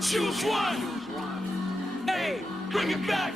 Choose one. Hey, bring it back.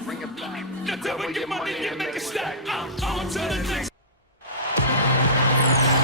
Get that with your money and make a stack. On to the next.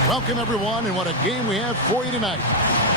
Welcome, everyone, and what a game we have for you tonight.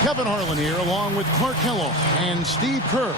Kevin Harlan here, along with Clark Kellogg and Steve Kerr,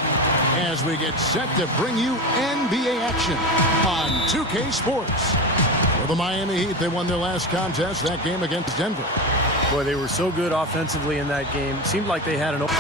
as we get set to bring you NBA action on 2K Sports. For the Miami Heat, they won their last contest, that game against Denver. Boy, they were so good offensively in that game. Seemed like they had an open.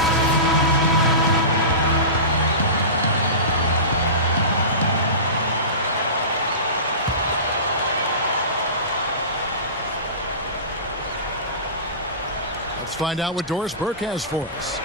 Let's find out what Doris Burke has for us.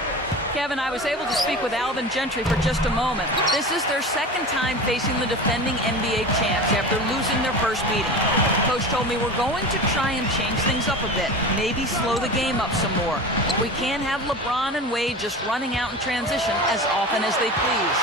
Kevin, I was able to speak with Alvin Gentry for just a moment. This is their second time facing the defending NBA champs after losing their first meeting. The coach told me we're going to try and change things up a bit, maybe slow the game up some more. We can't have LeBron and Wade just running out in transition as often as they please.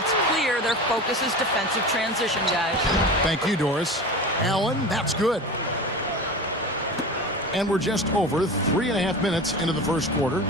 It's clear their focus is defensive transition, guys. Thank you, Doris. Allen, that's good. And we're just over 3.5 minutes into the first quarter.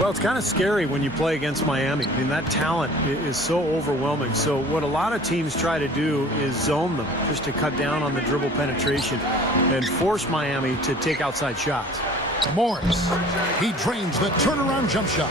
Well, it's kind of scary when you play against Miami. I mean, that talent is so overwhelming. So what a lot of teams try to do is zone them just to cut down on the dribble penetration and force Miami to take outside shots. Morris, he drains the turnaround jump shot.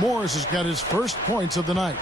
Morris has got his first points of the night.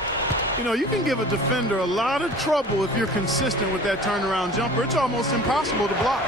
You know, you can give a defender a lot of trouble if you're consistent with that turnaround jumper. It's almost impossible to block.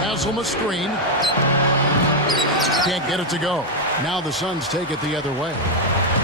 Hasselma screen. Can't get it to go. Now the Suns take it the other way.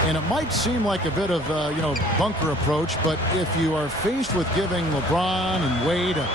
And it might seem like a bit of, bunker approach, but if you are faced with giving LeBron and Wade a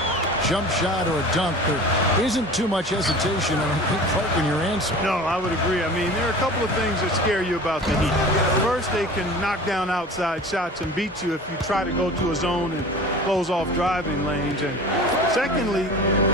jump shot or a dunk, there isn't too much hesitation on Clark in your answer. No, I would agree. I mean, there are a couple of things that scare you about the Heat. First, they can knock down outside shots and beat you if you try to go to a zone and close off driving lanes. And secondly,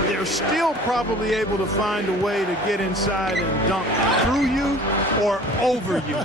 they're still probably able to find a way to get inside and dunk through you or over you.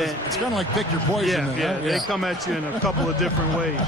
It's kind of like pick your poison. Yeah, they come at you in a couple of different ways.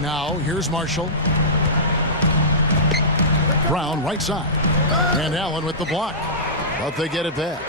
Now, here's Marshall. Brown, right side. And Allen with the block. But they get it back.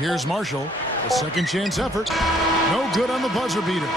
Here's Marshall. A second chance effort. No good on the buzzer beater.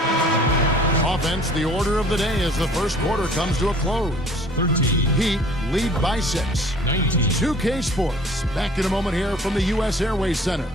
Offense, the order of the day as the first quarter comes to a close. 13. Heat lead by 6. 19. 2K Sports. Back in a moment here from the U.S. Airways Center.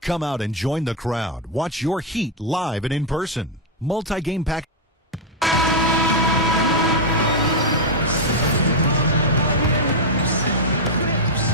Come out and join the crowd. Watch your Heat live and in person. Multi-game pack.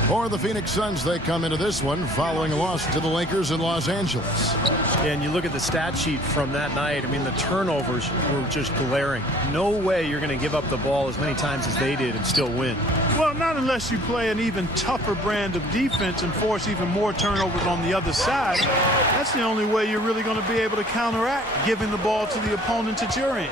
For the Phoenix Suns, they come into this one following a loss to the Lakers in Los Angeles. And you look at the stat sheet from that night. I mean, the turnovers were just glaring. No way you're going to give up the ball as many times as they did and still win. Well, not unless you play an even tougher brand of defense and force even more turnovers on the other side. That's the only way you're really going to be able to counteract giving the ball to the opponent at your end.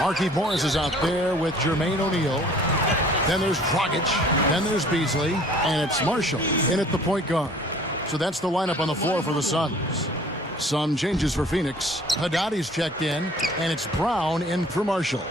Markieff Morris is out there with Jermaine O'Neal. Then there's Dragic. Then there's Beasley. And it's Marshall in at the point guard. So that's the lineup on the floor for the Suns. Some changes for Phoenix. Haddadi's checked in. And it's Brown in for Marshall.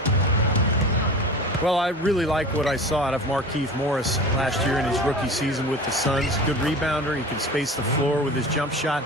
Well, I really like what I saw out of Markieff Morris last year in his rookie season with the Suns. Good rebounder. He can space the floor with his jump shot.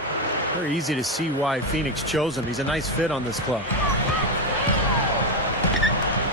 Very easy to see why Phoenix chose him. He's a nice fit on this club.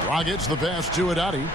Dragic the pass to Haddadi.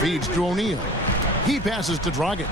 Feeds to O'Neal. He passes to Dragic.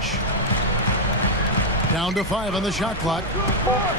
Down to 5 on the shot clock.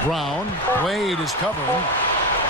Brown. Wade is covering.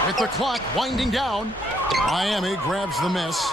With the clock winding down. Miami grabs the miss.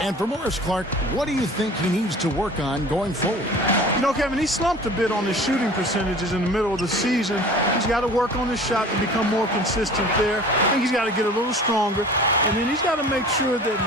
And for Morris, Clark, what do you think he needs to work on going forward? You know, Kevin, he slumped a bit on his shooting percentages in the middle of the season. He's got to work on his shot to become more consistent there. I think he's got to get a little stronger. And then he's got to make sure that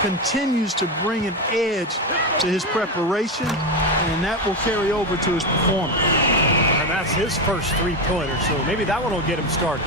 he continues to bring an edge to his preparation, and that will carry over to his performance. And that's his first three-pointer, so maybe that one will get him started.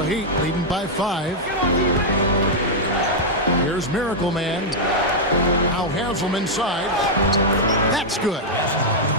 The Heat leading by 5. Here's Miracle Man. Now Haslem inside. That's good.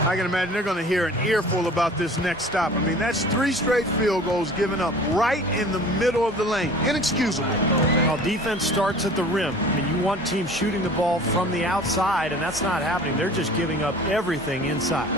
I can imagine they're going to hear an earful about this next stop. I mean, that's 3 straight field goals given up right in the middle of the lane. Inexcusable. Well, defense starts at the rim. I mean, you want teams shooting the ball from the outside, and that's not happening. They're just giving up everything inside.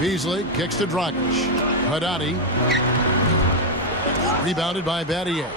Beasley kicks to Dragic. Haddadi. Rebounded by Battier.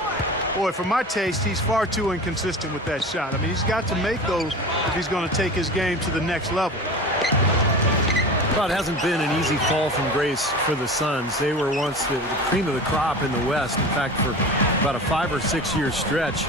Boy, for my taste, he's far too inconsistent with that shot. I mean, he's got to make those if he's going to take his game to the next level. Well, it hasn't been an easy fall from grace for the Suns. They were once the cream of the crop in the West. In fact, for about a 5 or 6 year stretch,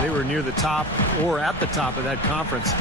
they were near the top or at the top of that conference.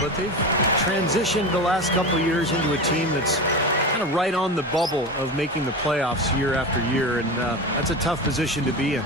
But they've transitioned the last couple of years into a team that's kind of right on the bubble of making the playoffs year after year, and that's a tough position to be in.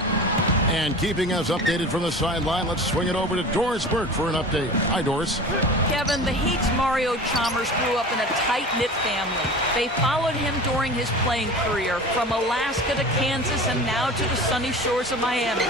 And keeping us updated from the sideline, let's swing it over to Doris Burke for an update. Hi, Doris. Kevin, the Heat's Mario Chalmers grew up in a tight-knit family. They followed him during his playing career from Alaska to Kansas and now to the sunny shores of Miami.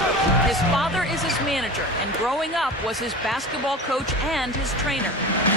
His father is his manager, and growing up was his basketball coach and his trainer.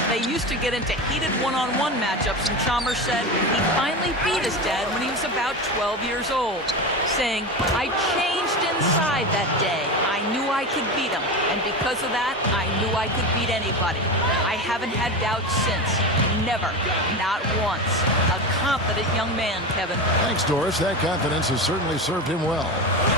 They used to get into heated one-on-one matchups, and Chalmers said he finally beat his dad when he was about 12 years old, saying, "I changed inside that day. I knew I could beat him, and because of that, I knew I could beat anybody. I haven't had doubts since. Never. Not once." A confident young man, Kevin. Thanks, Doris. That confidence has certainly served him well.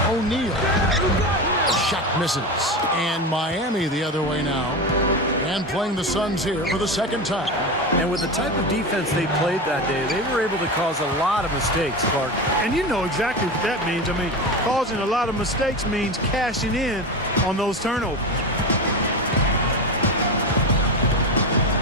O'Neal. Shot misses. And Miami the other way now. And playing the Suns here for the second time. And with the type of defense they played that day, they were able to cause a lot of mistakes, Clark. And you know exactly what that means. I mean, causing a lot of mistakes means cashing in on those turnovers.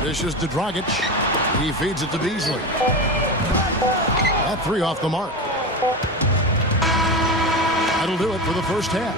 Dishes to Dragic. He feeds it to Beasley. That 3 off the mark. That'll do it for the first half.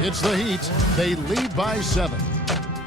It's the Heat. They lead by 7.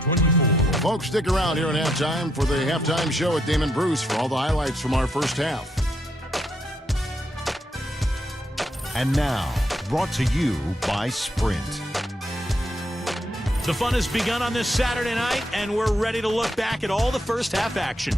24. Folks, stick around here at halftime for the halftime show with Damon Bruce for all the highlights from our first half. And now, brought to you by Sprint. The fun has begun on this Saturday night, and we're ready to look back at all the first half action.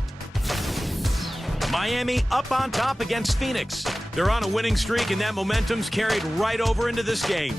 Miami up on top against Phoenix. They're on a winning streak, and that momentum's carried right over into this game.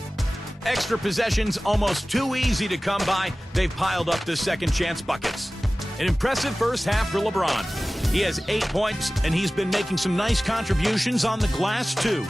Extra possessions almost too easy to come by. They've piled up the second chance buckets. An impressive first half for LeBron. He has 8 points, and he's been making some nice contributions on the glass, too.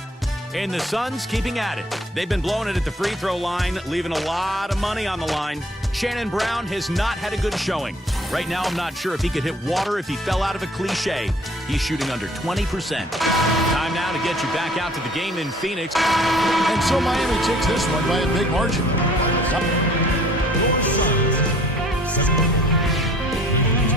And the Suns keeping at it. They've been blowing it at the free throw line, leaving a lot of money on the line. Shannon Brown has not had a good showing. Right now, I'm not sure if he could hit water if he fell out of a cliche. He's shooting under 20%. Time now to get you back out to the game in Phoenix. And so Miami takes this one by a big margin.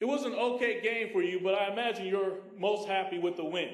It was an okay game for you, but I imagine you're most happy with the win.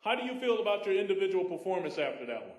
How do you feel about your individual performance after that one?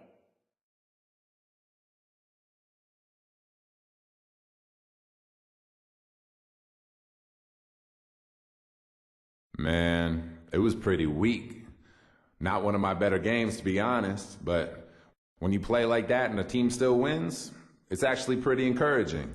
Man, it was pretty weak. Not one of my better games, to be honest, but when you play like that and the team still wins, it's actually pretty encouraging.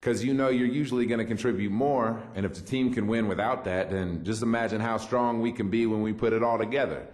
Because you know you're usually going to contribute more, and if the team can win without that, then just imagine how strong we can be when we put it all together.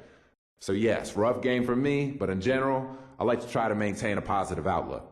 So yes, rough game for me, but in general, I like to try to maintain a positive outlook.